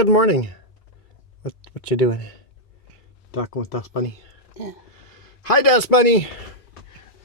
Good morning. What you doing? Talking with Dust Bunny? Yeah. Hi, Dust Bunny.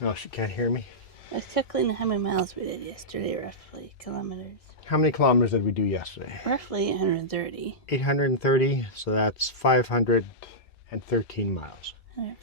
Oh, she can't hear me. I was calculating how many miles we did yesterday, roughly, kilometers. How many kilometers did we do yesterday? Roughly 130. 830, so that's 513 miles.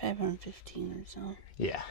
515 or so. Yeah.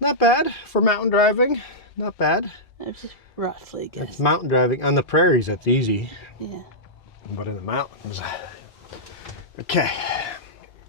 Not bad for mountain driving. Not bad. I was just roughly guessing. It's mountain driving. On the prairies, that's easy. Yeah. But in the mountains. Okay.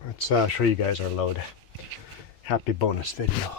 Let's show you guys our load. Happy bonus video.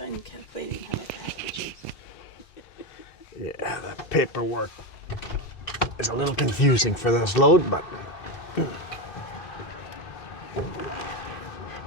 I'm calculating how many packages. Yeah, the paperwork is a little confusing for this load, but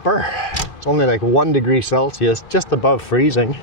it's only like 1 degree Celsius, just above freezing.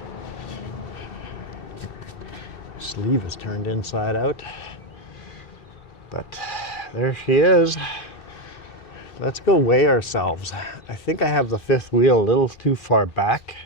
Sleeve is turned inside out, but there she is. Let's go weigh ourselves. I think I have the fifth wheel a little too far back.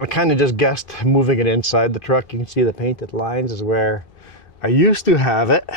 I kind of just guessed moving it inside the truck. You can see the painted lines is where I used to have it.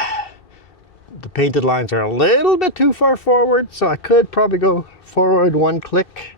The painted lines are a little bit too far forward, so I could probably go forward 1 click.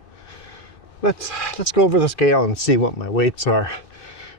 Let's go over the scale and see what my weights are.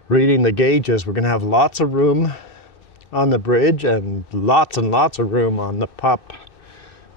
Reading the gauges, we're gonna have lots of room on the bridge and lots of room on the pup.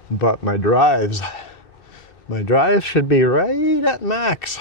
But my drives should be right at max.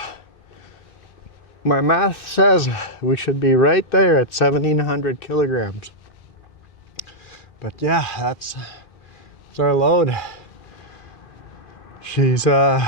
My math says we should be right there at 1,700 kilograms. But yeah, that's our load. She's a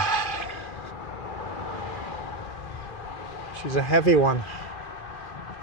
heavy one.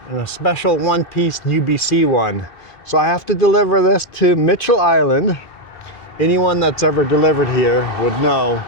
And a special one-piece UBC one. So I have to deliver this to Mitchell Island. Anyone that's ever delivered here would know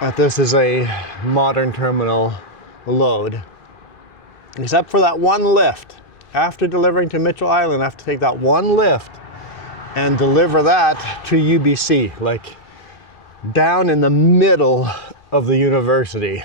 that this is a modern terminal load. Except for that one lift. After delivering to Mitchell Island, I have to take that one lift and deliver that to UBC, like down in the middle of the university.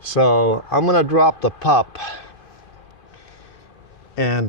So I'm gonna drop the pup and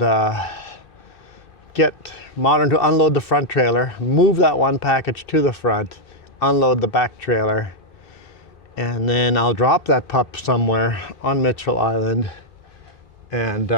get Modern to unload the front trailer, move that one package to the front, unload the back trailer, and then I'll drop that pup somewhere on Mitchell Island and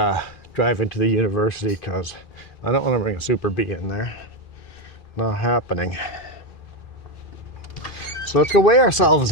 drive into the university, because I don't want to bring a Super B in there. Not happening. So let's go weigh ourselves.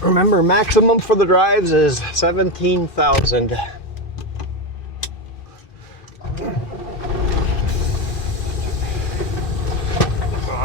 Remember, maximum for the drives is 17,000.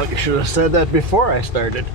Oh, you should have said that before I started.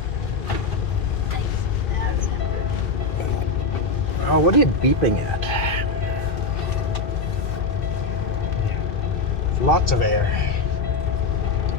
Oh, what are you beeping at? Lots of air.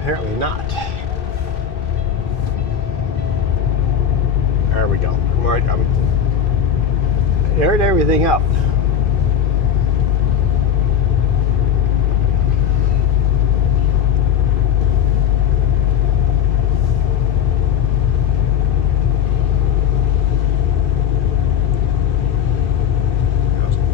Apparently not. There we go. I'm aired everything up.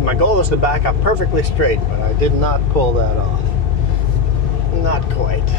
My goal was to back up perfectly straight, but I did not pull that off. Not quite.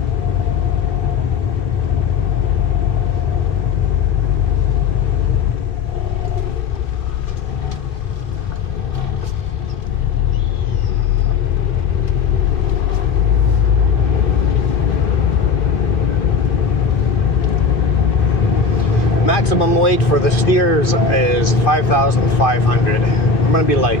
Maximum weight for the steers is 5,500. I'm gonna be light.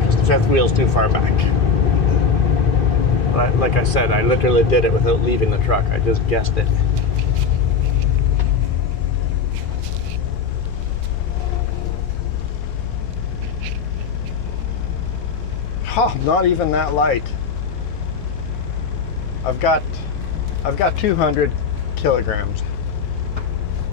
Because the fifth wheel's too far back. But like I said, I literally did it without leaving the truck. I just guessed it. Oh, not even that light. I've got 200 kilograms.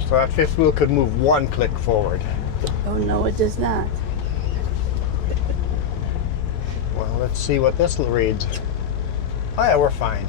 So that fifth wheel could move 1 click forward. Oh no, it does not. Well, let's see what this reads. Oh yeah, we're fine.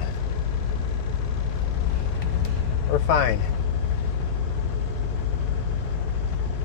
We're fine.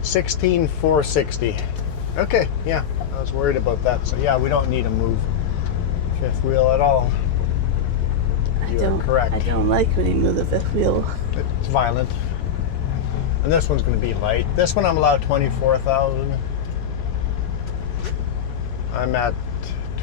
16,460. Okay, yeah, I was worried about that. So yeah, we don't need to move fifth wheel at all. You are correct. I don't like when you move the fifth wheel. It's violent. And this one's going to be light. This one I'm allowed 24,000. I'm at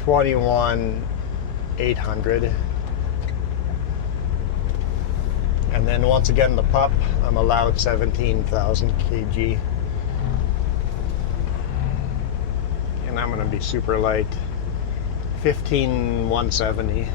21,800. And then once again the pup, I'm allowed 17,000 kg. And I'm going to be super light. 15,170.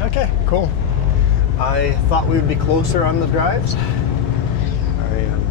Okay, cool. I thought we would be closer on the drives. I am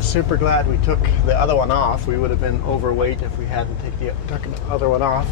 super glad we took the other one off. We would have been overweight if we hadn't taken the other one off.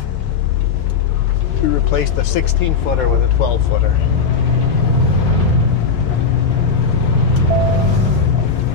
We replaced the 16-footer with a 12-footer.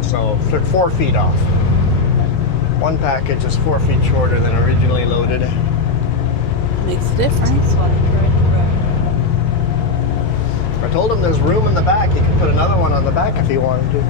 So took 4 feet off. One package is 4 feet shorter than originally loaded. Makes a difference. I told him there's room in the back. He could put another one on the back if he wanted to.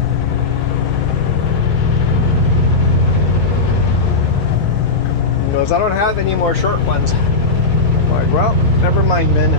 He goes, I don't have any more short ones. I'm like, well, never mind then.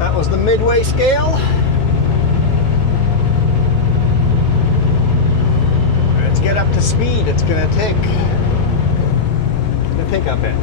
That was the midway scale. Let's get up to speed. It's gonna take a bit.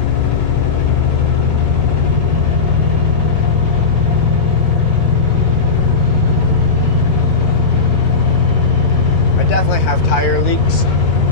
I definitely have tire leaks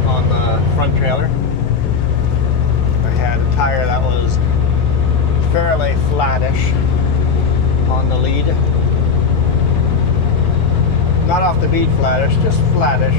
on the front trailer. I had a tire that was fairly flattish on the lead. Not off the bead flattish, just flattish.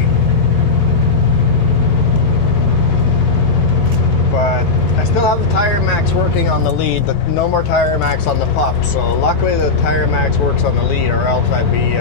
But I still have the Tire Max working on the lead, no more Tire Max on the pup. So luckily the Tire Max works on the lead, or else I'd be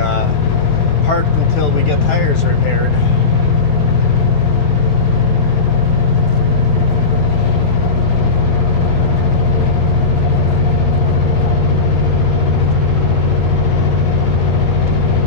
parked until we get tires repaired.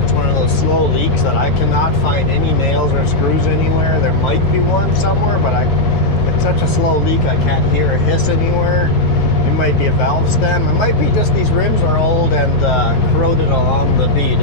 It's one of those slow leaks that I cannot find any nails or screws anywhere. There might be one somewhere, but it's such a slow leak I can't hear a hiss anywhere. It might be a valve stem. It might be just these rims are old and corroded along the bead.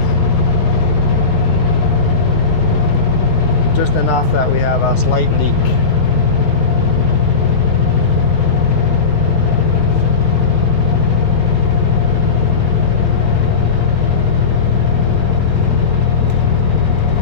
Just enough that we have a slight leak.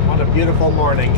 What a beautiful morning.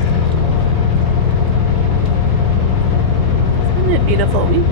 Isn't it a beautiful week?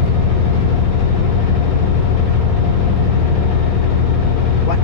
What?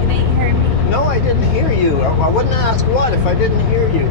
You didn't hear me? No, I didn't hear you. I wouldn't ask what if I didn't hear you.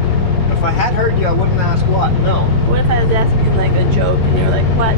If I had heard you, I wouldn't ask what. No. What if I was asking like a joke and you're like, what?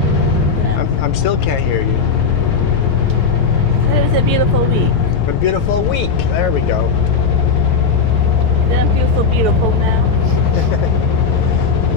I'm still can't hear you. It was a beautiful week. A beautiful week. There we go. Then I'm beautiful now.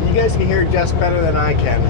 You guys can hear Jess better than I can.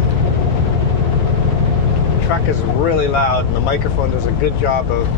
The truck is really loud and the microphone does a good job of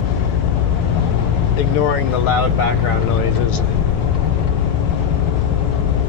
ignoring the loud background noises.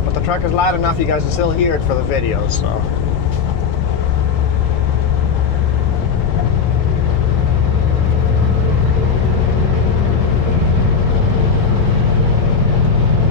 But the truck is loud enough you guys can still hear it for the video, so.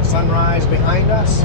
Sunrise behind us.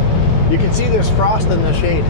You can see there's frost in the shade.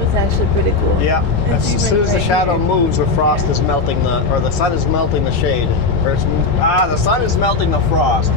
It's actually pretty cool. Yeah, as soon as the shadow moves, the frost is melting the sun is melting the shade. The sun is melting the frost.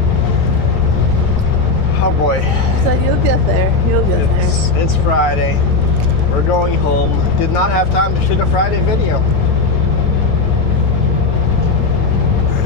Oh boy. So you'll get there. You'll get there. It's Friday. We're going home. Did not have time to shoot a Friday video.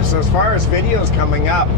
So as far as videos coming up,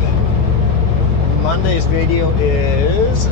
Monday's video is,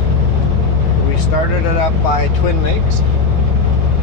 we started it up by Twin Lakes,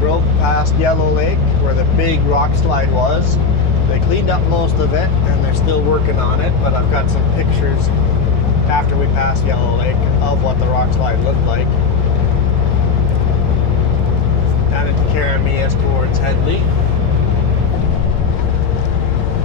drove past Yellow Lake where the big rock slide was. They cleaned up most of it and they're still working on it, but I've got some pictures after we passed Yellow Lake of what the rock slide looked like. Down into Caramias towards Headley.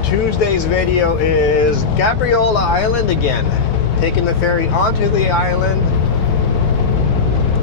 Tuesday's video is Gabriola Island again. Taking the ferry onto the island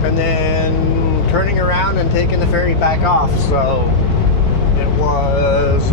and then turning around and taking the ferry back off. So it was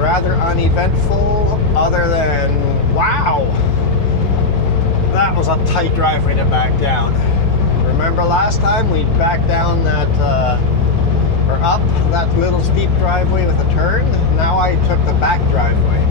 rather uneventful, other than, wow, that was a tight driveway to back down. Remember last time we backed down that, or up that little steep driveway with a turn? Now I took the back driveway.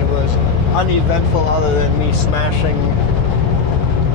It was uneventful other than me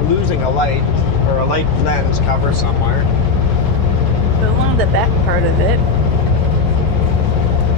losing a light, or a light lens cover somewhere. But along the back part of it.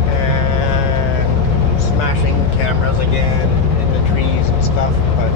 And smashing cameras again in the trees and stuff, but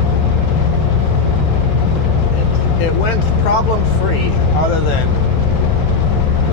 it went problem-free, other than,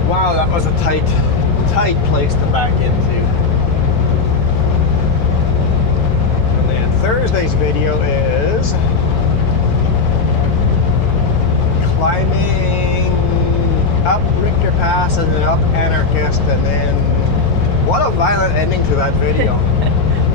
wow, that was a tight place to back into. And then Thursday's video is climbing up Richter Pass and then up Anarchist, and then what a violent ending to that video.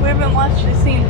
We haven't watched the scene.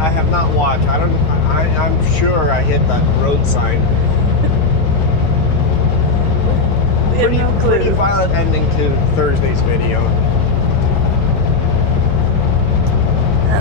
I have not watched. I'm sure I hit that road sign. We have no clue. Pretty violent ending to Thursday's video.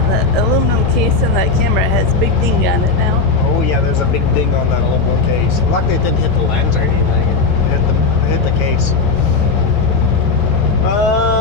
The aluminum case in that camera has a big ding on it now. Oh yeah, there's a big ding on that aluminum case. Luckily it didn't hit the lens or anything. It hit the case.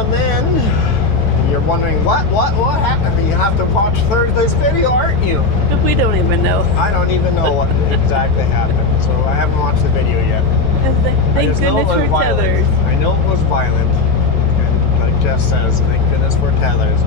Then you're wondering what happened? You have to watch Thursday's video, aren't you? But we don't even know. I don't even know what exactly happened, so I haven't watched the video yet. Thank goodness for tethers. I know it was violent, and like Jess says, thank goodness for tethers,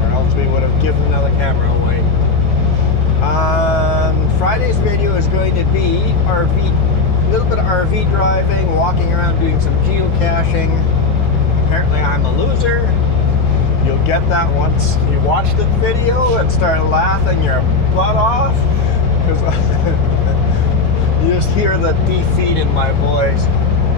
or else we would have given another camera away. Friday's video is going to be a little bit of RV driving, walking around doing some geocaching. Apparently I'm a loser. You'll get that once you watch the video and start laughing your butt off, because you just hear the defeat in my voice.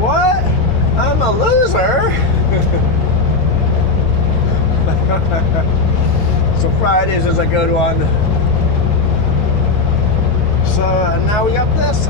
What? I'm a loser? So Fridays is a good one. So now we got this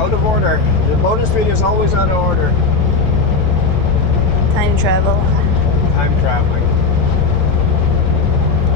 out of order. The bonus video is always out of order. Time travel. Time traveling.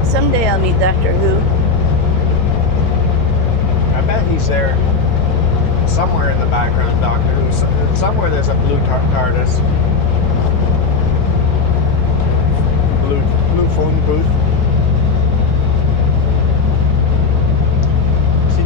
Someday I'll meet Doctor Who. I bet he's there somewhere in the background, Doctor Who. Somewhere there's a blue TARDIS. Blue phone booth.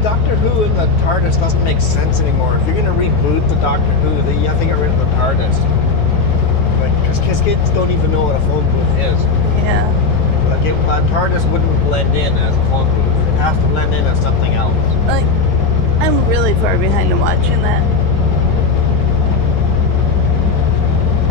Doctor Who in the TARDIS doesn't make sense anymore. If you're going to reboot the Doctor Who, then you have to get rid of the TARDIS. Like, because kids don't even know what a phone booth is. Yeah. Like, that TARDIS wouldn't blend in as a phone booth. It has to blend in as something else. Like, I'm really far behind in watching that.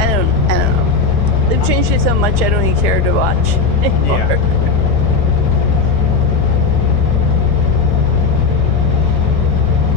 I don't know. They've changed it so much I don't even care to watch anymore. Yeah.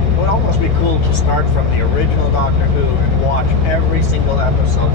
It would almost be cool to start from the original Doctor Who and watch every single episode.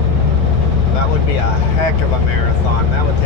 That would be a heck of a marathon. That would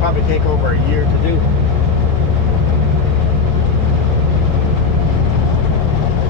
probably take over a year to do.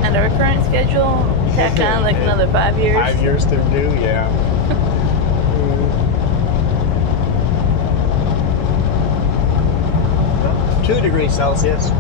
And our current schedule, tack on like another 5 years. 5 years to do, yeah. 2 degrees Celsius.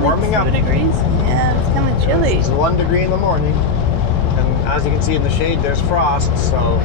Warming up. 2 degrees? Yeah, it's kind of chilly. It's 1 degree in the morning. And as you can see in the shade, there's frost, so.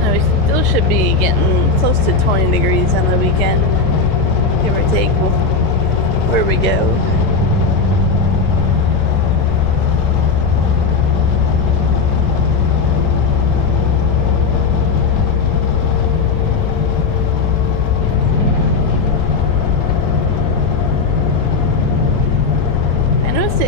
And we still should be getting close to 20 degrees on the weekend, give or take where we go.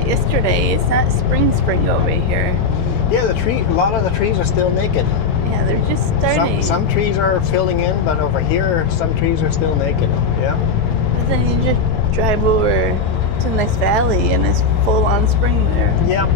Yesterday, it's not spring over here. Yeah, a lot of the trees are still naked. Yeah, they're just starting. Some trees are filling in, but over here, some trees are still naked. Yeah. But then you just drive over to the next valley and it's full on spring there. Yeah.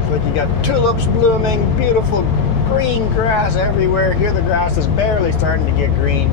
It's like you got tulips blooming, beautiful green grass everywhere. Here the grass is barely starting to get green.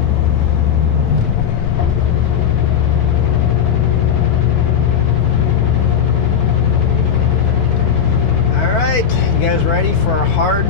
All right, you guys ready for a hard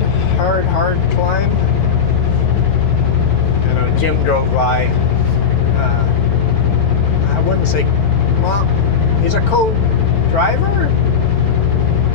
climb? I know Jim drove by. I wouldn't say, well, he's a co-driver.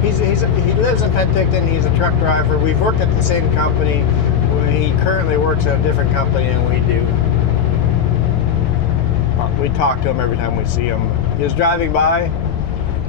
He lives in Penticton. He's a truck driver. We've worked at the same company. He currently works at a different company than we do. We talk to him every time we see him. He was driving by.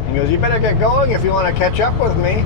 He goes, "You better get going if you want to catch up with me."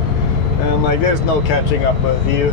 And I'm like, "There's no catching up with you.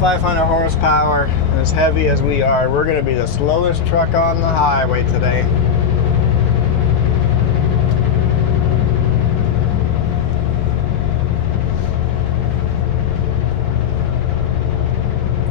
500 horsepower, and as heavy as we are, we're going to be the slowest truck on the highway today."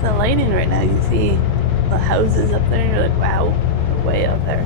The lighting right now, you see the houses up there, and you're like, wow, they're way out there.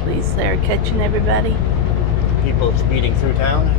Police there catching everybody. People speeding through town.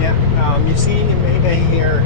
Yeah, you see maybe here,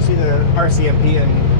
see the RCMP in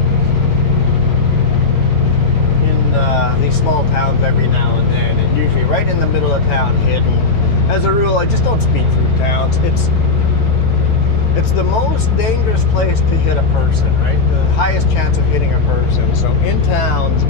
these small towns every now and then, and usually right in the middle of town, hidden. As a rule, I just don't speed through towns. It's the most dangerous place to hit a person, right? The highest chance of hitting a person. So in towns,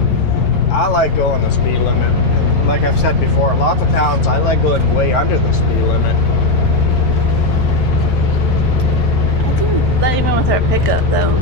I like going the speed limit. And like I've said before, lots of towns, I like going way under the speed limit. I do not even with our pickup though.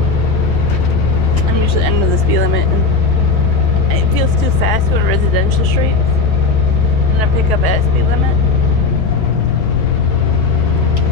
I'm usually under the speed limit, and it feels too fast going residential streets. And I pick up at a speed limit.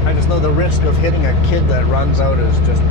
I just know the risk of hitting a kid that runs out is just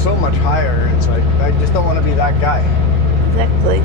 so much higher. It's like, I just don't want to be that guy. Exactly.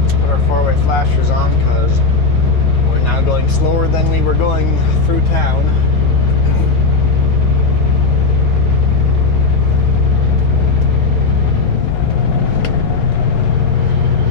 Let's put our four-way flashers on because we're now going slower than we were going through town.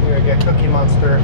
Here I get Cookie Monster.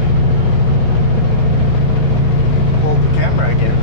Hold the camera again.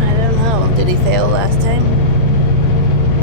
I don't know. Did he fail last time?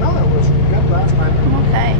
No, it was good last time. Okay.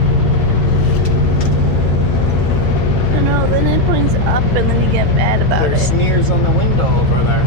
I don't know, then it points up and then you get mad about There's it. smears on the window over there.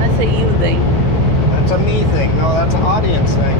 That's a you thing. That's a me thing. No, that's an audience thing.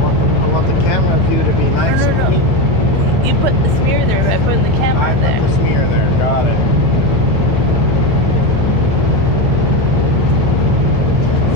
I want the camera view to be nice and neat. You put the smear there by putting the camera there. I put the smear there. Got it.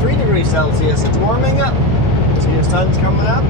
3 degrees Celsius. It's warming up. See the sun's coming up.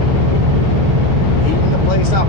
Heating the place up. I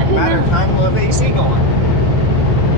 didn't Matter of know. time, we'll have AC going.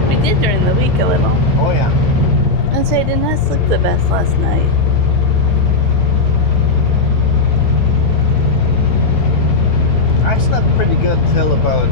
We did during the week a little. Oh yeah. And say I did not sleep the best last night. I slept pretty good till about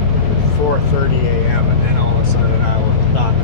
4:30 a.m. and then all of a sudden I was done.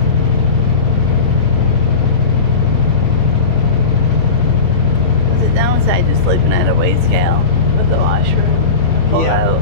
The downside to sleeping at a weigh scale with the washroom pulled out.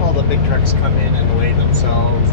All the big trucks come in and weigh themselves.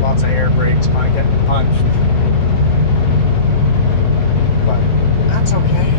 Lots of air brakes might get punched. But that's okay.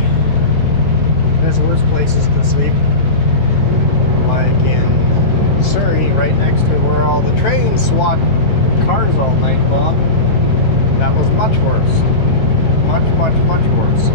There's worse places to sleep. Like in Surrey, right next to where all the trains swat cars all night long. That was much worse. Much worse.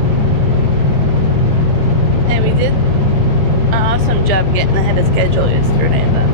And we did an awesome job getting ahead of schedule yesterday, though.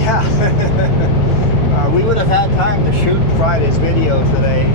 Yeah. We would have had time to shoot Friday's video today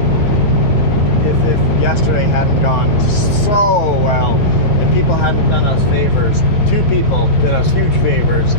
if yesterday hadn't gone so well and people hadn't done us favors. 2 people did us huge favors.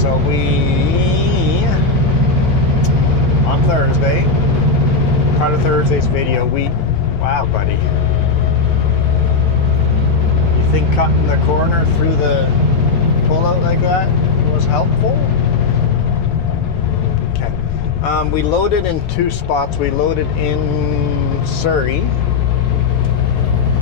So on Thursday. Part of Thursday's video, wow, buddy. You think cutting the corner through the pullout like that was helpful? Okay. We loaded in 2 spots. We loaded in Surrey.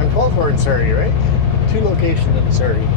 I'm told we're in Surrey, right? 2 locations in Surrey.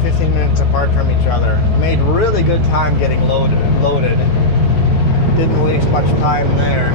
15 minutes apart from each other. Made really good time getting loaded. Didn't waste much time there.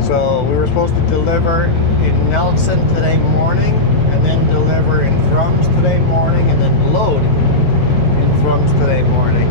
So we were supposed to deliver in Nelson today morning, and then deliver in Thrums today morning, and then load in Thrums today morning.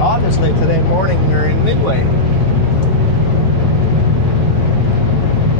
Obviously today morning we're in Midway.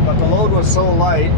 But the load was so light.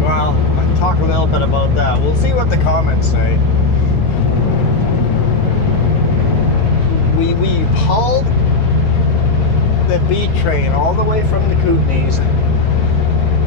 Well, I'll talk a little bit about that. We'll see what the comments say. We hauled the B train all the way from the Kootenays,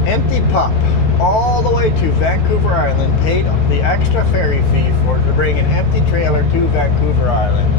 empty pup, all the way to Vancouver Island, paid the extra ferry fee to bring an empty trailer to Vancouver Island.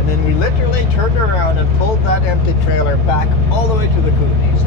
And then we literally turned around and pulled that empty trailer back all the way to the Kootenays.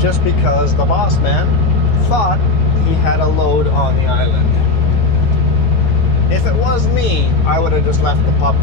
Just because the boss man thought he had a load on the island. If it was me, I would have just left the pup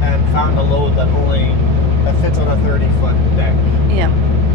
and found a load that fits on a 30-foot deck. Yeah,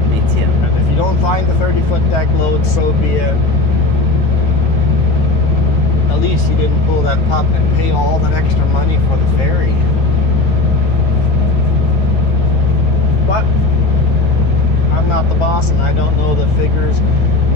me too. And if you don't find the 30-foot deck load, so be it. At least you didn't pull that pup and pay all that extra money for the ferry. But I'm not the boss, and I don't know the figures.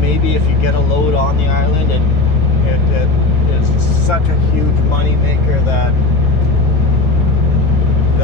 Maybe if you get a load on the island, it is such a huge money maker that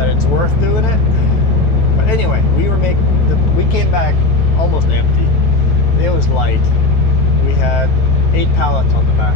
it's worth doing it. But anyway, we came back almost empty. It was light. We had 8 pallets on the back.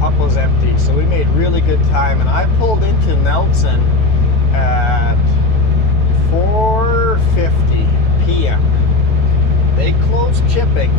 Pup was empty, so we made really good time. And I pulled into Nelson at 4:50 p.m. They closed chipping.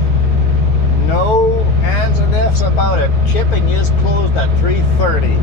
No ands and ifs about it. Chipping is closed at 3:30.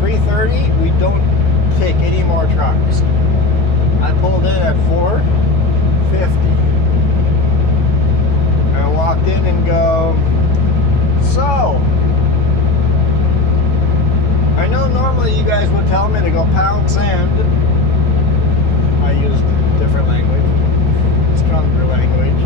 3:30, we don't take any more trucks. I pulled in at 4:50. I walked in and go, so, I know normally you guys would tell me to go pound sand. I used different language, stronger language,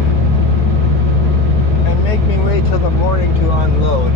and make me wait till the morning to unload.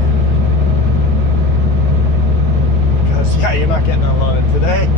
Because, yeah, you're not getting unloaded today.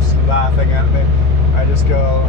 Just laughing at me. I just go,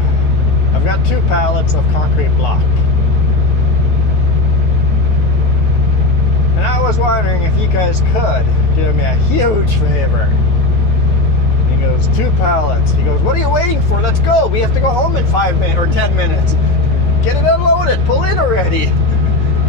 I've got 2 pallets of concrete block. And I was wondering if you guys could do me a huge favor. He goes, 2 pallets. He goes, what are you waiting for? Let's go. We have to go home in 5 minutes or 10 minutes. Get it unloaded. Pull in already.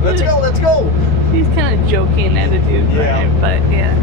Let's go. Let's go. He's kind of joking attitude, yeah. Right? But yeah.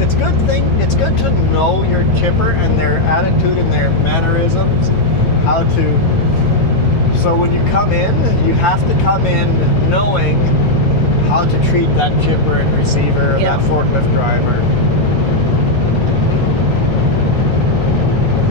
It's good to know your chipper and their attitude and their mannerisms. So when you come in, you have to come in knowing how to treat that chipper and receiver, or that forklift driver.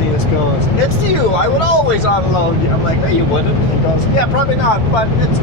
He just goes, it's you, I would always unload you. I'm like, no, you wouldn't. He goes, yeah, probably not, but it's...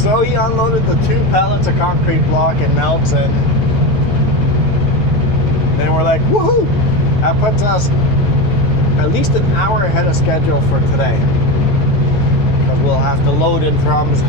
So he unloaded the 2 pallets of concrete block in Nelson. Then we're like, woohoo! That puts us at least an hour ahead of schedule for today. Because we'll have to load in Thrums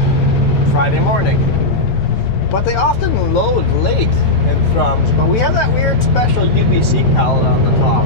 Friday morning. But they often load late in Thrums. But we have that weird special UBC pallet on the top.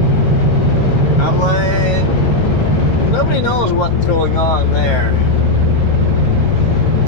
I'm like, nobody knows what's going on there.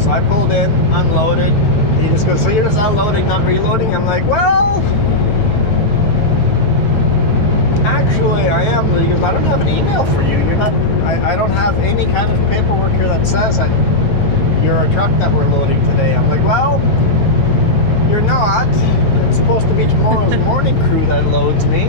So I pulled in, unloaded. He just goes, so you're just unloading, not reloading? I'm like, well, actually I am. He goes, I don't have an email for you. You're not, I don't have any kind of paperwork here that says that you're a truck that we're loading today. I'm like, well, you're not. It's supposed to be tomorrow's morning crew that loads me.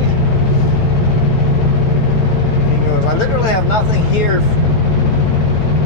nothing here.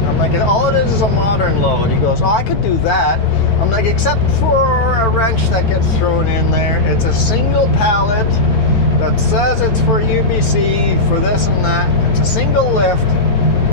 I'm like, all it is a modern load. He goes, oh, I could do that. I'm like, except for a wrench that gets thrown in there. It's a single pallet that says it's for UBC, for this and that. It's a single lift,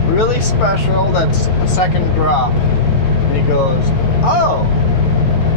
really special, that's a second drop. And he goes, oh,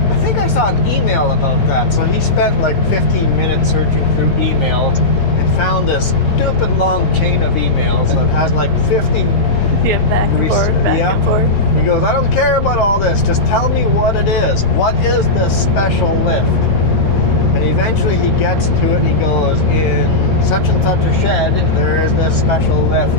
I think I saw an email about that. So he spent like 15 minutes searching through emails and found this stupid long chain of emails that has like 50. Yeah, back and forth, back and forth. He goes, I don't care about all this. Just tell me what it is. What is this special lift? And eventually he gets to it. He goes, in such and such a shed, there is this special lift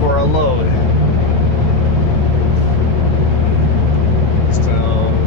for a load. So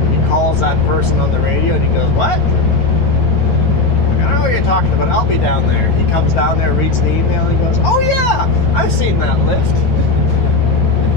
he calls that person on the radio and he goes, what? I don't know what you're talking about. I'll be down there. He comes down there, reads the email, and he goes, oh yeah, I've seen that lift.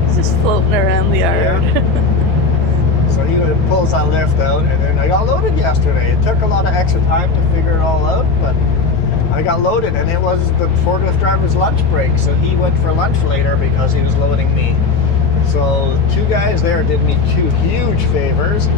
It's just floating around the yard. Yeah. So he pulls that lift out, and then I got loaded yesterday. It took a lot of extra time to figure it all out, but I got loaded, and it was the forklift driver's lunch break, so he went for lunch later because he was loading me. So 2 guys there did me 2 huge favors.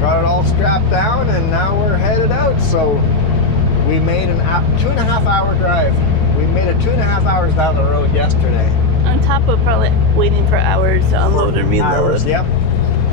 Got it all strapped down, and now we're headed out. So we made an 2.5 hour drive. We made it 2.5 hours down the road yesterday. On top of probably waiting for hours to unload and reload. Hours, yep.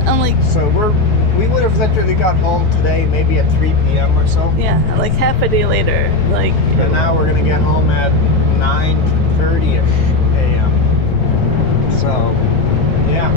I'm like, so we would have literally got home today maybe at 3 p.m. or so. yeah, like half a day later. Like, And now we're gonna get home at 9:30ish a.m. So yeah,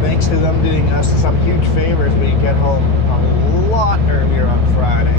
thanks to them doing us some huge favors, we get home a lot earlier on Friday.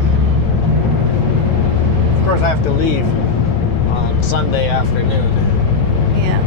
Of course, I have to leave on Sunday afternoon. yeah.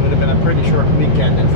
Would have been a pretty short weekend if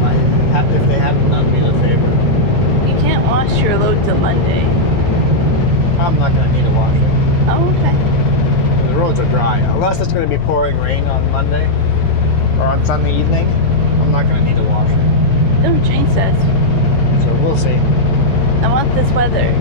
they hadn't done me the favor. You can't wash your load till Monday. I'm not gonna need to wash it. Oh, okay. The roads are dry. Unless it's gonna be pouring rain on Monday or on Sunday evening, I'm not gonna need to wash it. Don't jinx us. So we'll see. I want this weather.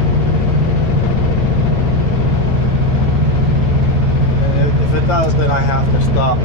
And if it does, then I have to stop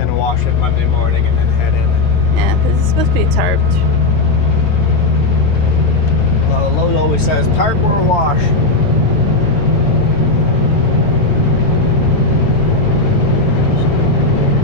and wash it Monday morning and then head in. Yeah, because it's supposed to be tarped. Well, the load always says tarp or wash.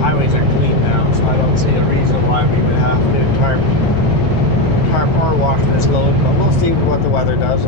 Highways are clean now, so I don't see a reason why we would have to tarp or wash this load, but we'll see what the weather does.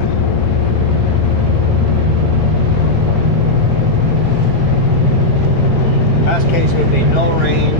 Best case would be no rain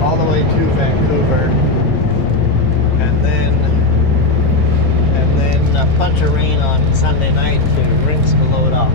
all the way to Vancouver, and then a bunch of rain on Sunday night to rinse the load off.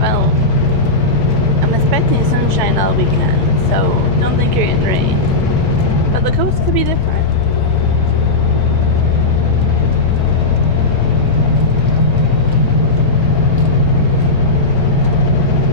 Well, I'm expecting sunshine all weekend, so don't think you're getting rain. But the coast could be different.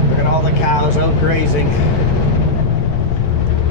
Look at all the cows out grazing.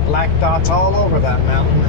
Black dots all over that mountain.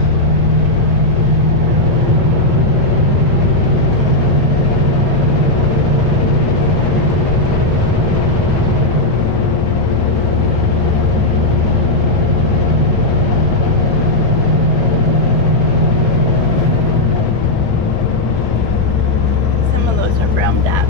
Some of those are browned out.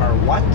Or what?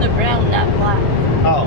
They're brown, not black. Oh.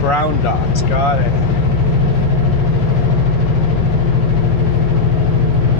Brown dots, got it.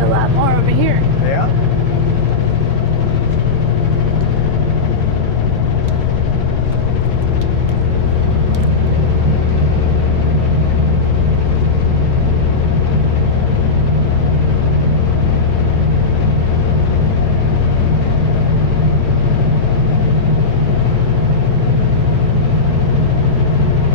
A lot more over here. Yeah.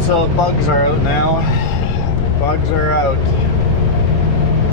So bugs are out now. Bugs are out.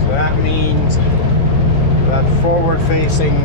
So that means that forward-facing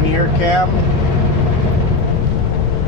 mirror cam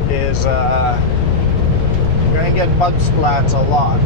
is going to get bug splats a lot.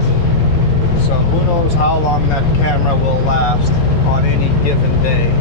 So who knows how long that camera will last on any given day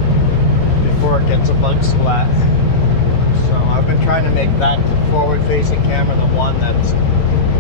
before it gets a bug splat. So I've been trying to make that forward-facing camera the one that's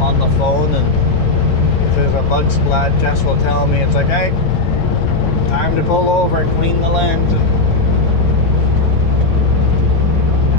on the phone, and if there's a bug splat, Jess will tell me, it's like, hey, time to pull over and clean the lens.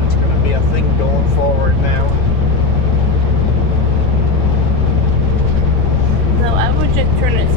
It's going to be a thing going forward now. So I would just turn it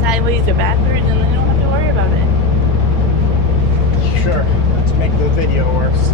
sideways or backwards, and then you don't have to worry about it. Sure, let's make the video worse.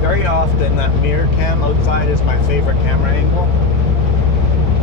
Very often that mirror cam outside is my favorite camera angle.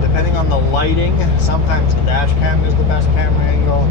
Depending on the lighting, sometimes the dash cam is the best camera angle.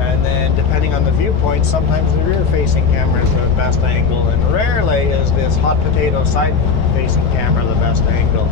And then depending on the viewpoint, sometimes the rear-facing camera is the best angle, and rarely is this hot potato side-facing camera the best angle.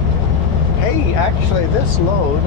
Hey, actually this load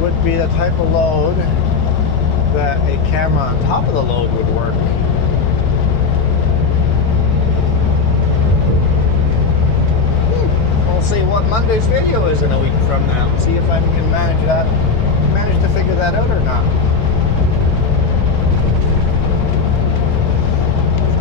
would be the type of load that a camera on top of the load would work. We'll see what Monday's video is in a week from now. See if I can manage to figure that out or not.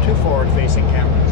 2 forward-facing cameras.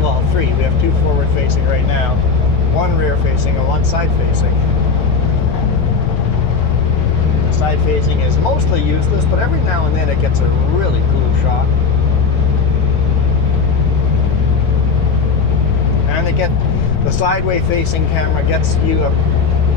Well, 3. We have 2 forward-facing right now. 1 rear-facing and 1 side-facing. The side-facing is mostly useless, but every now and then it gets a really cool shot. And the sideway-facing camera gets you a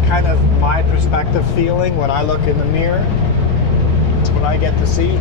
kind of my perspective feeling when I look in the mirror. That's what I get to see.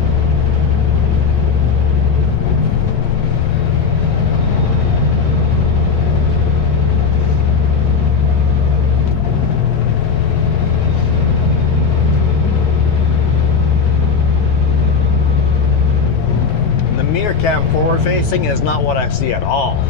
Mirror cam forward facing is not what I see at all.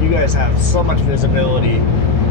You guys have so much visibility.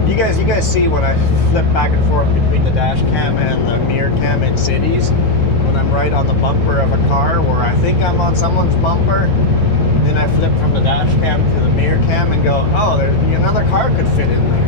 You guys see when I flip back and forth between the dash cam and the mirror cam in cities, when I'm right on the bumper of a car where I think I'm on someone's bumper, and then I flip from the dash cam to the mirror cam and go, oh, another car could fit in there.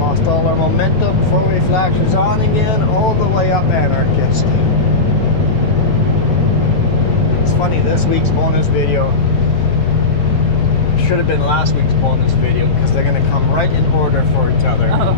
Lost all our momentum, 4-way flashers on again, all the way up Anarchist. Funny, this week's bonus video should have been last week's bonus video because they're going to come right in order for each other. Oh.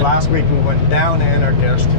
Last week we went down Anarchist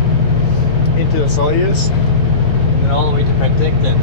into the Soyuz and then all the way to Penticton.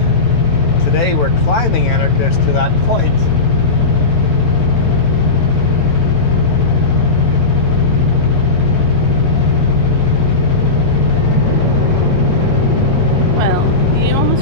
Today we're climbing Anarchist to that point.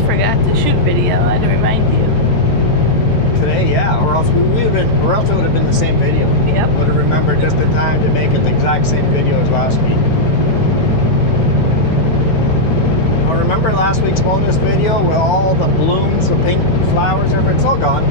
Forgot to shoot video. I had to remind you. Today, yeah, or else it would have been the same video. Yep. Would have remembered just in time to make it the exact same video as last week. Well, remember last week's bonus video with all the blooms, the pink flowers, everything? It's all gone.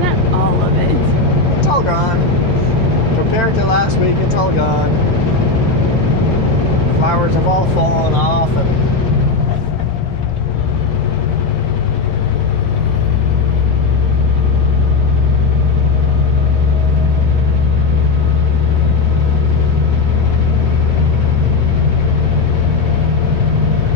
Not all of it. It's all gone. Compared to last week, it's all gone. Flowers have all fallen off and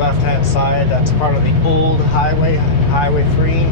left-hand side, that's part of the old highway, Highway 3,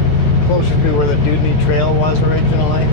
closer to where the Dudney Trail was originally.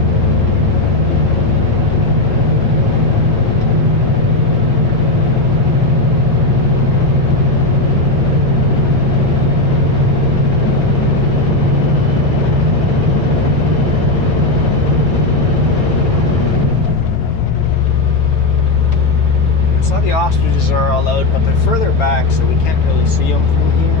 The ostriches are all out, but they're further back, so we can't really see them from here.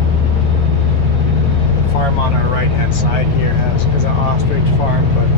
The farm on our right-hand side here has an ostrich farm, but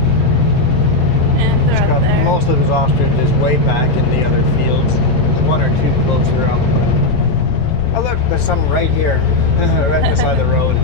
And they're up there. most of his ostriches way back in the other fields. There's 1 or 2 closer up. But, oh look, there's some right here, right beside the road.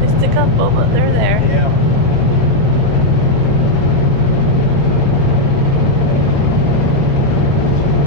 Just a couple, but they're there. Yeah.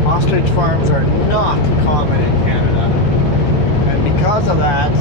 Ostrich farms are not common in Canada, and because of that,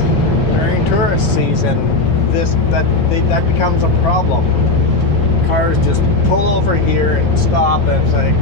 during tourist season, that becomes a problem. Cars just pull over here and stop, and it's like,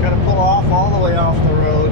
gotta pull off all the way off the road.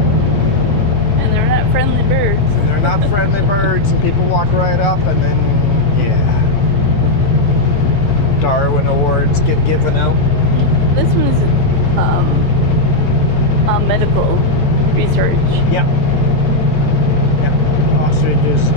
And they're not friendly birds. And they're not friendly birds, and people walk right up, and then, yeah. Darwin Awards get given out. This one's medical research. Yep. Yep. Ostriches.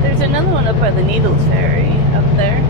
There's another one up by the Needles Ferry up there.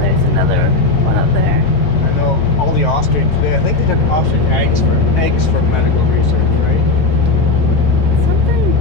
There's another one up there. I know all the ostrich. I think they took ostrich eggs for medical research, right? Something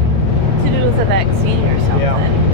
to do with a vaccine or something. Yeah.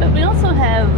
But we also have,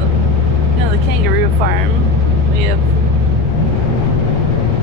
the kangaroo farm. We have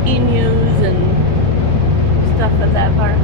emus and stuff at that farm.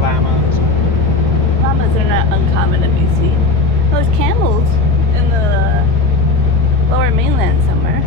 Llamas. Llamas are not uncommon in BC. There's camels in the lower mainland somewhere.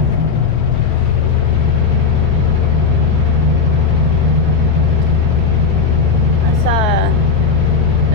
I saw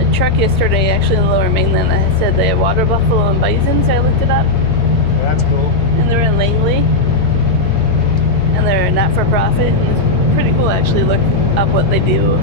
a truck yesterday actually in the lower mainland that said they had water buffalo and bison, so I looked it up. That's cool. And they're in Langley. And they're not for profit. And it's pretty cool actually look up what they do.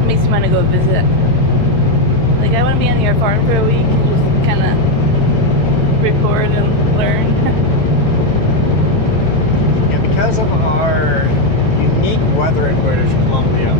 It makes me want to go visit. Like, I want to be on your farm for a week and just kind of record and learn. Yeah, because of our unique weather in British Columbia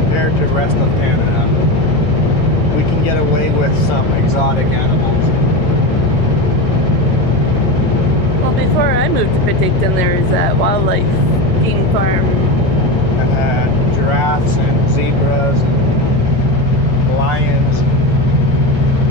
compared to the rest of Canada, we can get away with some exotic animals. Well, before I moved to Penticton, there was that wildlife game farm. That had giraffes and zebras and lions.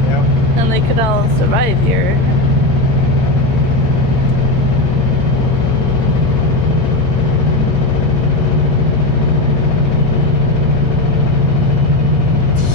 Yep. And they could all survive here.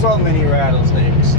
So many rattlesnakes.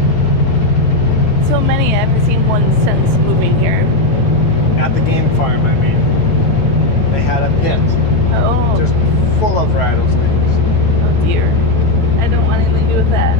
So many, I haven't seen one since moving here. At the game farm, I mean. They had a pit Oh, just full of rattlesnakes. oh dear. I don't want anything to do with that.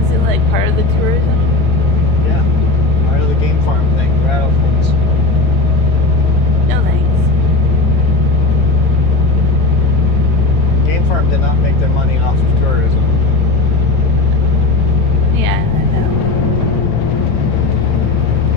Was it like part of the tourism? Yeah. Part of the game farm thing, rattlesnakes. No thanks. Game farm did not make their money off of tourism. Yeah, I know.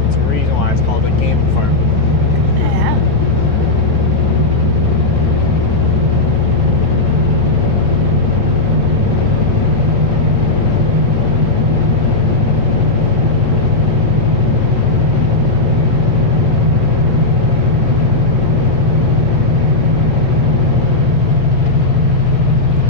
It's a reason why it's called a game farm. Yeah.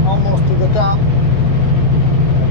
Almost to the top.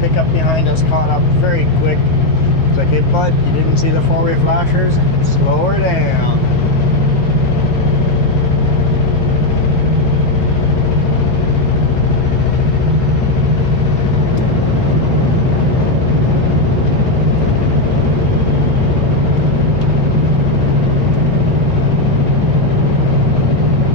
Pickup behind us caught up very quick. It's like, hey bud, you didn't see the four-way flashers? Slow her down.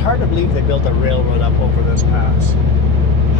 Hard to believe they built a railroad up over this pass.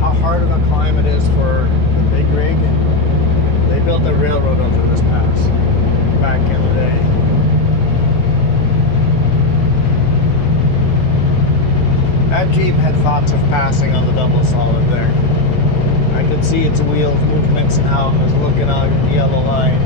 How hard of a climb it is for the big rig. They built a railroad over this pass back in the day. That Jeep had thoughts of passing on the double solid there. I could see its wheels movements and how it was looking on the yellow line.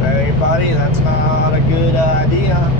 Hey buddy, that's not a good idea.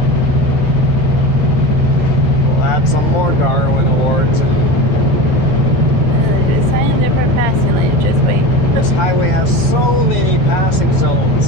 We'll add some more Darwin Awards. Just sign there for passing lane, just wait. This highway has so many passing zones,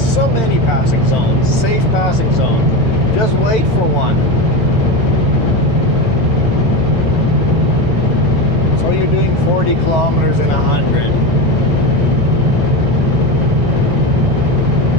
safe passing zones. Just wait for one. So you're doing 40 kilometers in 100.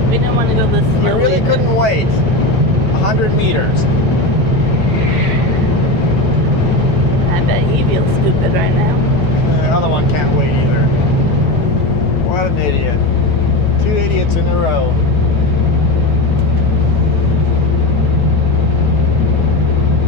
We don't want to go this I slow. really couldn't wait. 100 meters. I bet he feels stupid right now. The other one can't wait either. What an idiot. 2 idiots in a row.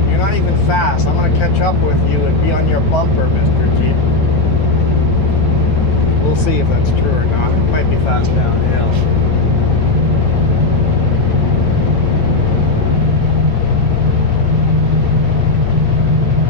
You're not even fast. I'm going to catch up with you and be on your bumper, Mr. Jeep. We'll see if that's true or not. It might be fast downhill.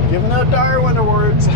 Giving out Darwin Awards.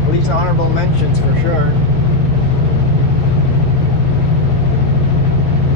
At least honorable mentions for sure.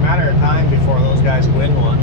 Matter of time before those guys win one.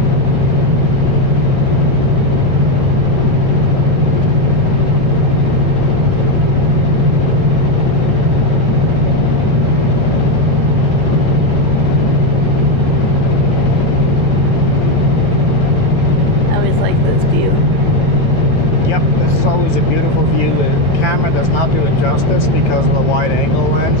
Always a beautiful view. The camera does not do it justice because of the wide angle lens,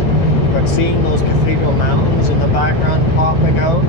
but seeing those cathedral mountains in the background popping out,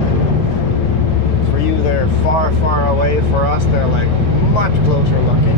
for you they're far, far away. For us they're like much closer looking.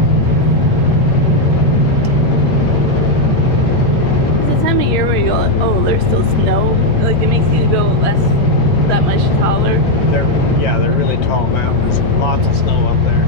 It's the time of year where you go, oh, there's still snow. Like it makes you go that much taller. They're really tall mountains. Lots of snow up there.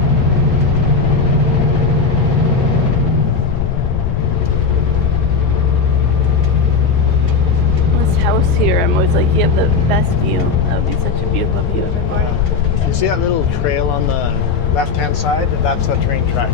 House here, I'm always like, you have the best view. That would be such a beautiful view in the morning. You see that little trail on the left-hand side? That's a train track.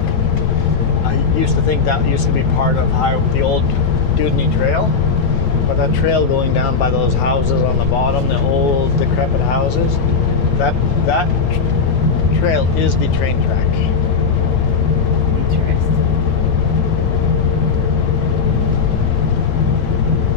I used to think that used to be part of the old Dudney Trail, but that trail going down by those houses on the bottom, the old decrepit houses, that trail is the train track.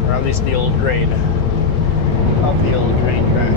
Or at least the old grade of the old train track.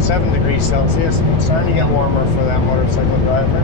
(7 degrees Celsius. It's starting to get warmer for that motorcycle driver.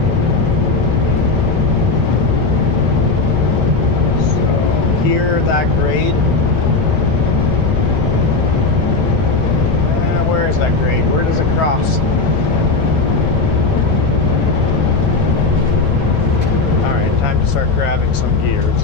So here, that grade. Where is that grade? Where does it cross? Time to start grabbing some gears.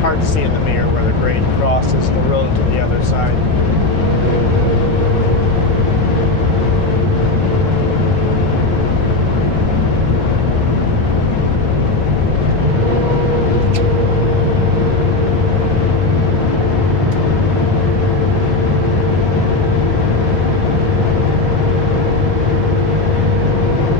Hard to see in the mirror where the grade crosses the road to the other side.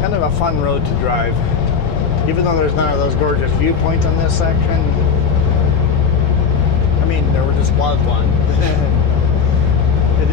Kind of a fun road to drive, even though there's none of those gorgeous viewpoints on this section. I mean, there just was one.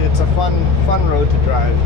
It's a fun road to drive.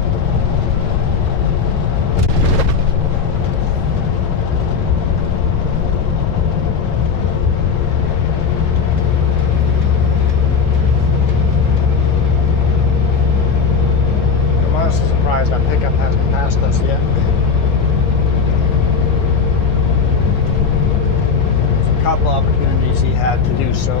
couple opportunities he had to do so.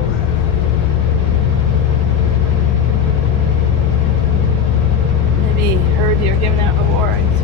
Maybe he heard you were giving out awards.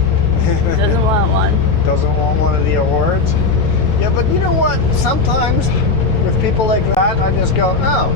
Doesn't want one. Doesn't want one of the awards. Yeah, but you know what? Sometimes with people like that, I just go, oh,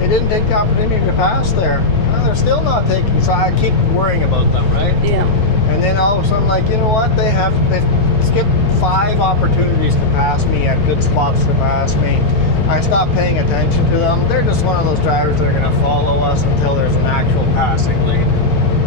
they didn't take the opportunity to pass there. Well, they're still not taking, so I keep worrying about them, right? Yeah. And then all of a sudden, like, you know what? They've skipped 5 opportunities to pass me at good spots to pass me. I stop paying attention to them. They're just one of those drivers that are going to follow us until there's an actual passing lane.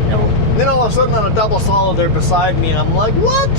No. And then all of a sudden on a double solid, they're beside me, and I'm like, what?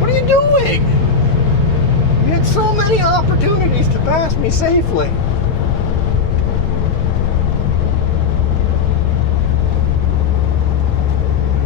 What are you doing? You had so many opportunities to pass me safely.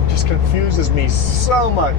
It just confuses me so much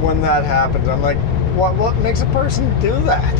when that happens. I'm like, what makes a person do that?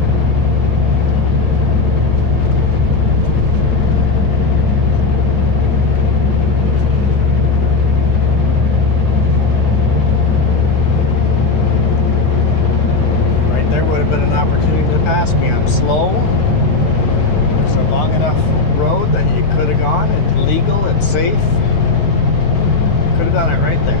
Safe. Could have done it right there.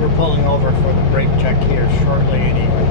We're pulling over for the brake check here shortly anyway.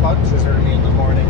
Bugs is early in the morning.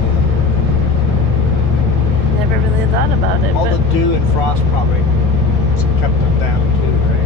Never really thought about it. All the dew and frost probably kept them down too, right?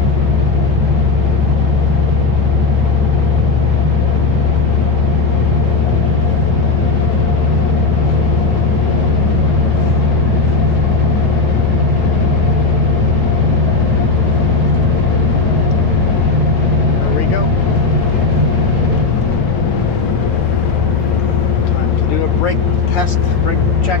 Brake check.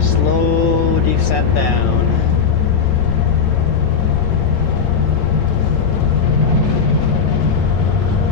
Slow descent down.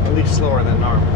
At least slower than normal.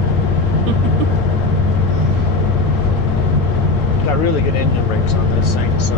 Got really good engine brakes on this thing, so.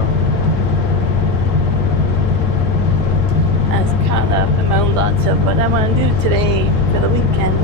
I was caught up and moaned on to what I want to do today for the weekend.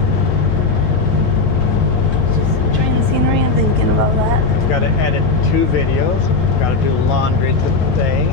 Scenery and thinking about that. I've got to edit 2 videos. I've got to do laundry today.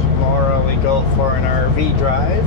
Tomorrow we go for an RV drive.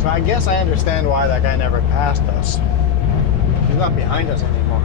So I guess I understand why that guy never passed us. He's not behind us anymore.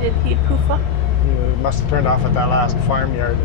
Did he poof up? He must have turned off at that last farmyard.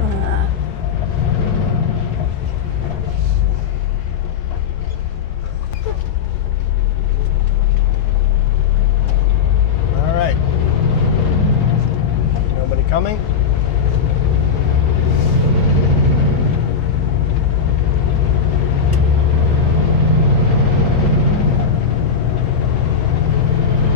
All right. Nobody coming?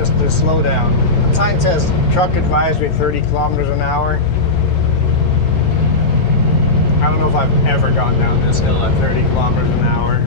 just to slow down. The sign says truck advisory 30 kilometers an hour. I don't know if I've ever gone down this hill at 30 kilometers an hour.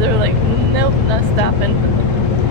They're like, nope, not stopping.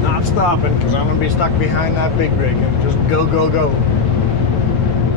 Not stopping, because I'm going to be stuck behind that big rig and just go, go, go.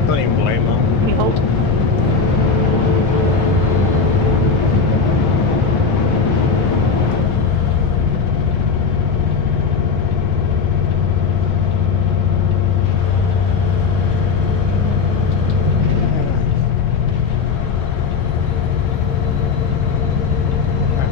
Don't even blame them. We hope.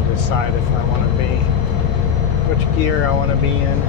Decide if I want to be, which gear I want to be in.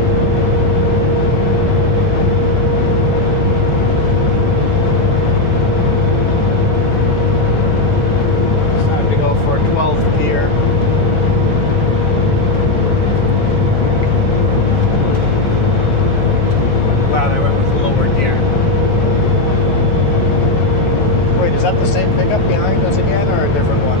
Is that the same pickup behind us again, or a different one?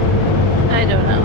I don't know.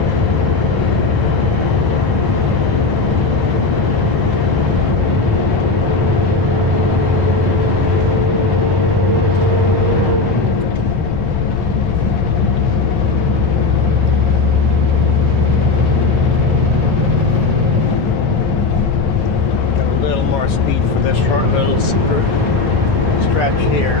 Speed for this short little stretch here.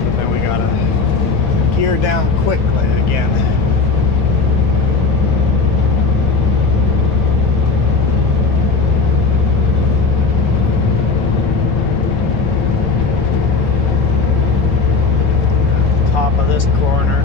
And then we gotta gear down quickly again. Top of this corner.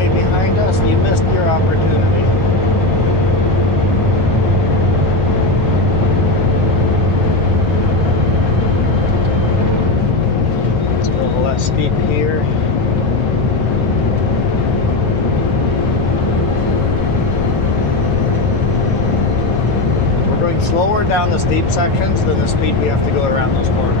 slower down the steep sections than the speed we have to go around those corners.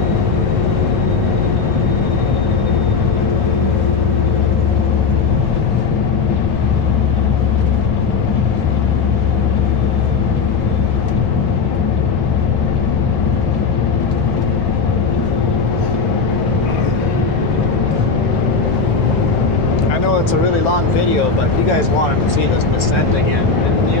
It's a really long video, but you guys wanted to see this descent again, didn't you?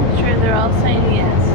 I'm sure they're all saying yes.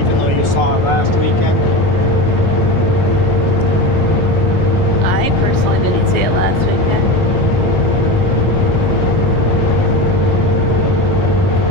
Even though you saw it last weekend? I personally didn't see it last weekend.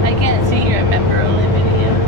I can't see your member-only videos.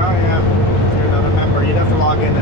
Oh yeah, if you're not a member, you'd have to log in.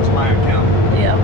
It's my account. Yep.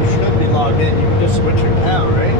You should be logged in. You can just switch your account, right?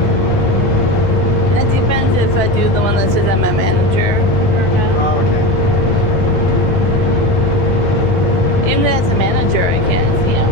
It depends if I do the one that says I'm a manager or not. Oh, okay. Even as a manager, I can't see him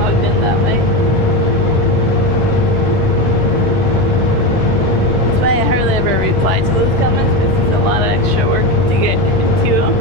logged in that way. That's why I hardly ever reply to those comments because it's a lot of extra work to get to them.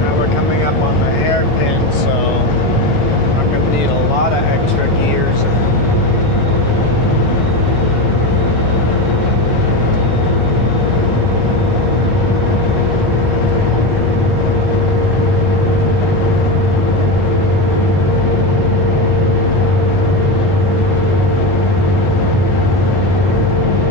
Now we're coming up on the hairpin, so I'm going to need a lot of extra gears.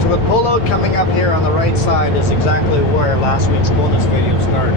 So the pullout coming up here on the right side is exactly where last week's bonus video started.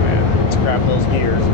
Yeah, let's grab those gears.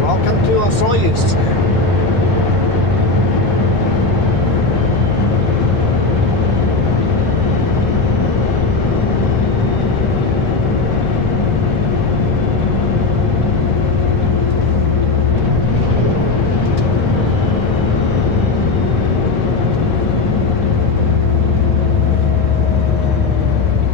Welcome to Soyuz.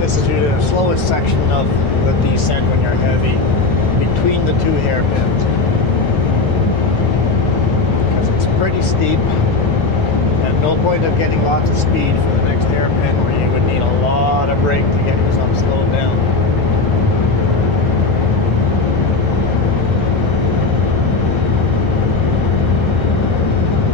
This is usually the slowest section of the descent when you're heavy, between the two hairpins. Because it's pretty steep, and no point of getting lots of speed for the next hairpin where you would need a lot of brake to get yourself slowed down.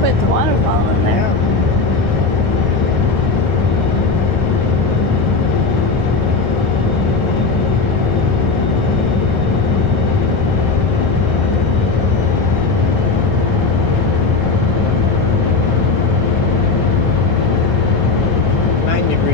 Put the waterfall in there. Yeah.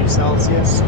Celsius.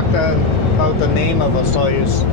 talk about the name of a Soyuz.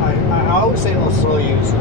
I always say Soyuz.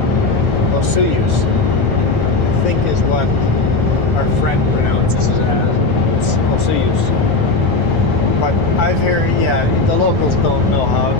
Soyuz, I think, is what our friend pronounces it as. Soyuz. But I've heard, yeah, the locals don't know how.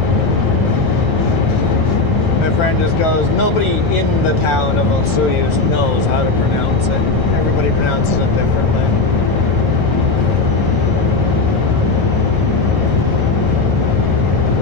My friend just goes, nobody in the town of Soyuz knows how to pronounce it. Everybody pronounces it differently.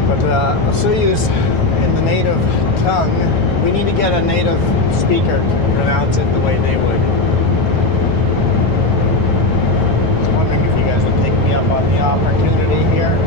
But Soyuz, in the native tongue, we need to get a native speaker to pronounce it the way they would. I was wondering if you guys would take me up on the opportunity here.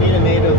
Need a native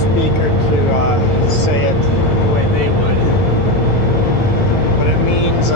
speaker to say it the way they would. But it means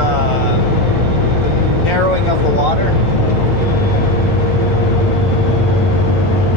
narrowing of the water.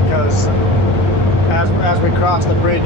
Because as we cross the bridge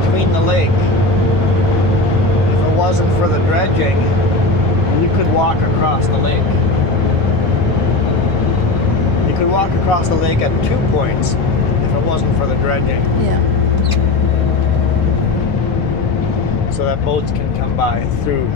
between the lake, if it wasn't for the dredging, you could walk across the lake. You could walk across the lake at 2 points if it wasn't for the dredging. Yeah. So that boats can come by through.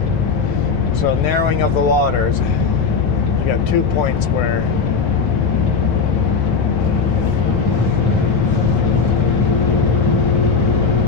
So narrowing of the waters, you got 2 points where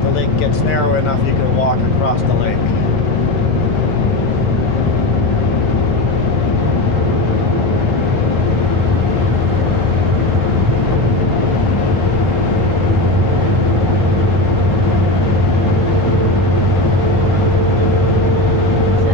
the lake gets narrow enough you can walk across the lake.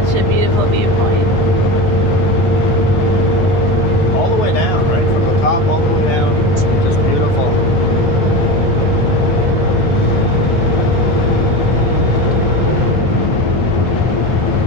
Such a beautiful viewpoint. All the way down, right from the top all the way down. It's just beautiful.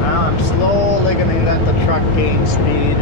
Now I'm slowly going to let the truck gain speed.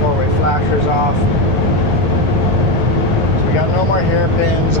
Four-way flashers off. So we got no more hairpins.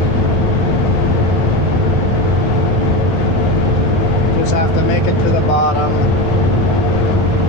Just have to make it to the bottom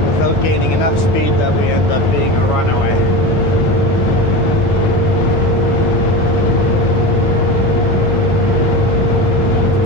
without gaining enough speed that we end up being a runaway.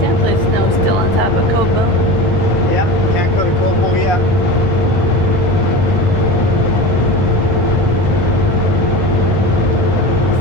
Definitely snow still on top of Cobo. Yep, can't go to Cobo yet.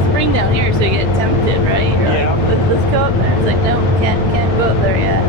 Spring down here, so you get tempted, right? You're Yeah. like, let's go up there. It's like, no, can't go up there yet.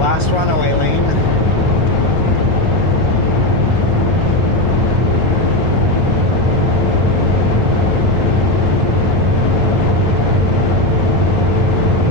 Last runaway lane.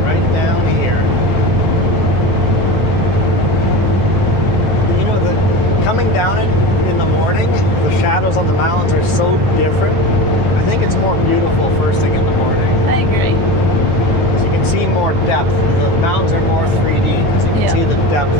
Right down here. You know, coming down it in the morning, the shadows on the mountains are so different. I think it's more beautiful first thing in the morning. I agree. Because you can see more depth. The mountains are more 3D because you can Yeah. see the depth.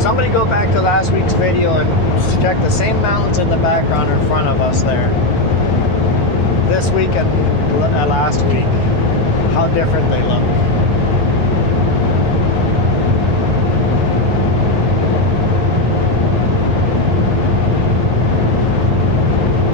Somebody go back to last week's video and check the same mountains in the background in front of us there. This week and last week. How different they look.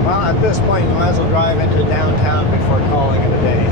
Well, at this point, you might as well drive into downtown before calling it a day.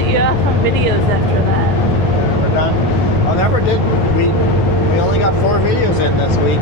cut you off on videos after that. We're done. Oh, never did. We only got 4 videos in this week.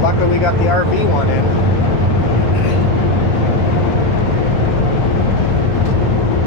Luckily, we got the RV one in.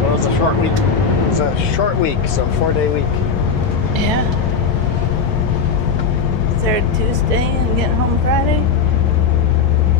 Well, it was a short week. It was a short week, so 4-day week. Yeah. Start Tuesday and get home Friday.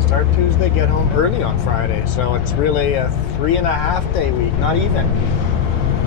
Start Tuesday, get home early on Friday. So it's really a 3.5 day week, not even.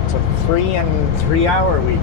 It's a 3 and 3 hour week.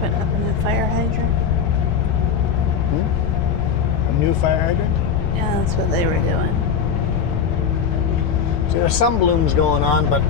Putting up a new fire hydrant. A new fire hydrant. Yeah, that's what they were doing. So there's some blooms going on, but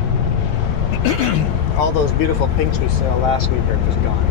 all those beautiful pinks we saw last week are just gone.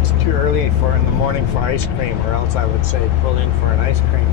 It's too early in the morning for ice cream, or else I would say pull in for an ice cream.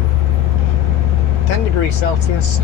10 degrees Celsius.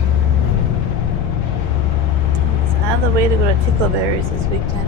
So I have the way to go to Tickleberries this weekend.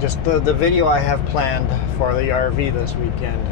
Just the video I have planned for the RV this weekend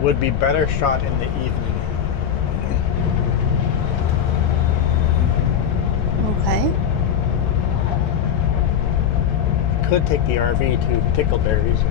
would be better shot in the evening. Okay. Could take the RV to Tickleberries.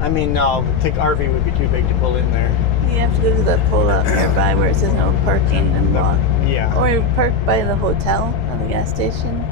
I mean, no, the RV would be too big to pull in there. You have to go to the pull-up nearby where it says no parking and walk. Yeah. Or you park by the hotel at the gas station.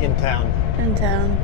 In town. In town.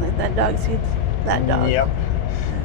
Like that dog sees that dog. Yep.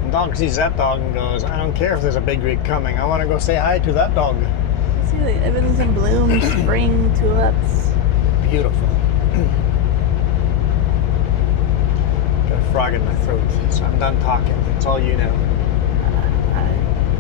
And dog sees that dog and goes, I don't care if there's a big rig coming. I want to go say hi to that dog. See, like, everything's in bloom, spring, tulips. Beautiful. Got a frog in my throat, so I'm done talking. It's all you know.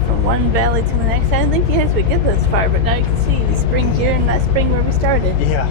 From one valley to the next. I didn't think you guys would get this far, but now you can see the spring here and that spring where we started. Yeah.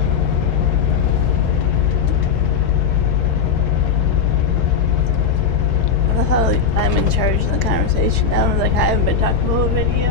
I love how I'm in charge of the conversation now. Like, I haven't been talking about a video.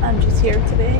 I'm just here today.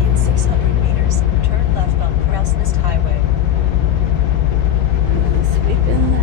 In 600 meters, turn left on Crowsnest Highway. Sweeping.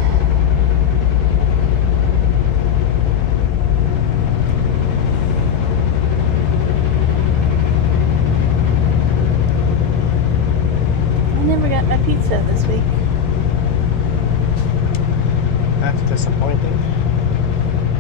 I never got my pizza this week. That's disappointing.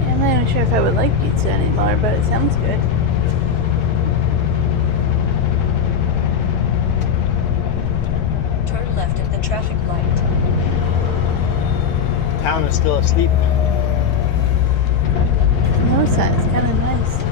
Yeah, I'm not even sure if I would like pizza anymore, but it sounds good. Turn left at the traffic light. Town is still asleep. No, it's kind of nice.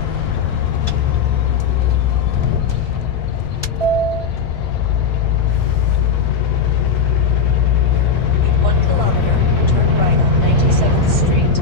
In 1 kilometer, turn right on 97th Street.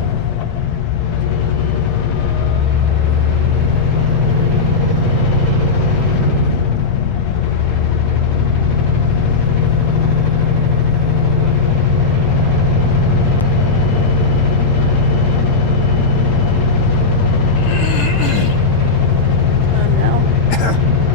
Oh no.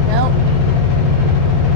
Nope.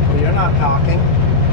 Well, you're not talking.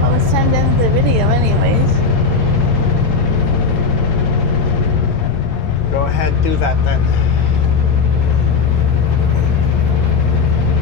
Well, it's time to end the video anyways. Go ahead, do that then.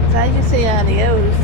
If I just say adios,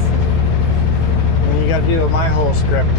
And you gotta do my whole script.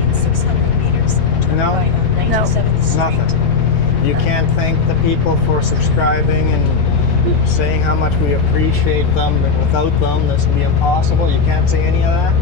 In 600 meters, turn No. right on 97th Street. Nothing. You can't thank the people for subscribing and saying how much we appreciate them, and without them this would be impossible. You can't say any of that.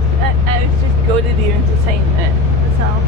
I was just goaded you into saying it. That's all.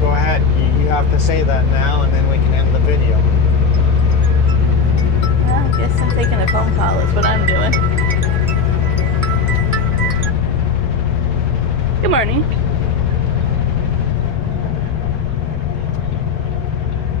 Go ahead. You have to say that now, and then we can end the video. Well, I guess I'm taking a phone call. That's what I'm doing. Good morning.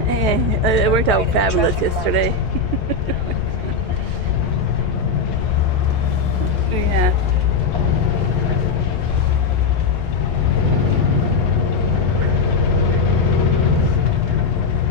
Hey, it worked out fabulous yesterday. Yeah.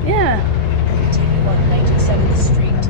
Yeah. Continue on 97th Street.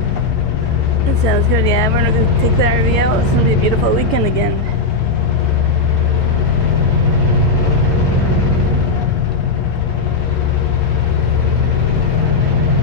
That sounds good. Yeah, we're gonna go take that RV out. It's gonna be a beautiful weekend again.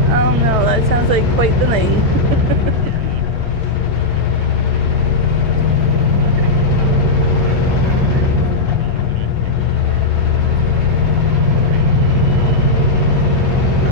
Oh no, that sounds like quite the thing.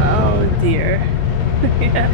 Oh dear. Yeah.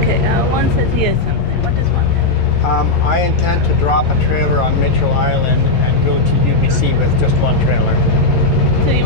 Okay, one says he has something. What does one have? I intend to drop a trailer on Mitchell Island and go to UBC with just one trailer. So you,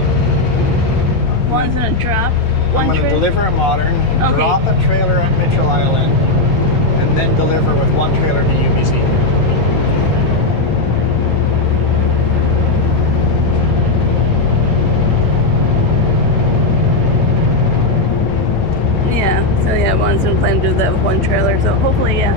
one's gonna drop I'm one going to trailer? deliver a modern, Okay. drop a trailer at Mitchell Island, and then deliver with one trailer to UBC. Yeah, so yeah, one's gonna plan to do that with one trailer, so hopefully, yeah.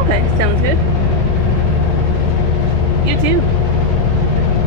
Okay, sounds good. You too.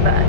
Bye.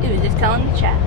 He was just calling the chat.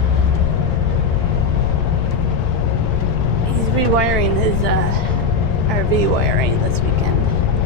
He's rewiring his RV wiring this weekend.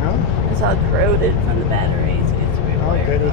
Oh, It's all corroded from the batteries. It's rewired. goody.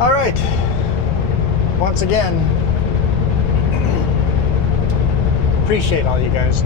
All right. Once again, appreciate all you guys.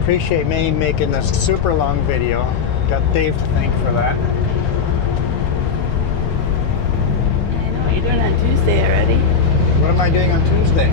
Appreciate me making this super long video. Got Dave to thank for that. I know what you're doing on Tuesday already. What am I doing on Tuesday?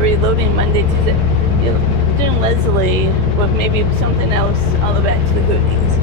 Reloading Monday, Tuesday. You're doing Leslie with maybe something else all the way back to the goodies.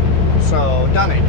So, dunnage.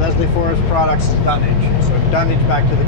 Leslie Forest Products is dunnage. So, dunnage back to the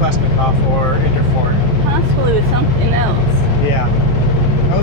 Klesnikoff or Interfort. Possibly with something else. Yeah.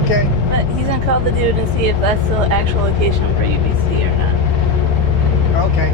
Okay. But he's gonna call the dude and see if that's the actual location for UBC or not. Okay.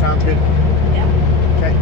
Sounds good. Yeah. Okay.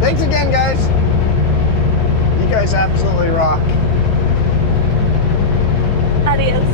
Thanks again, guys. You guys absolutely rock. Adios.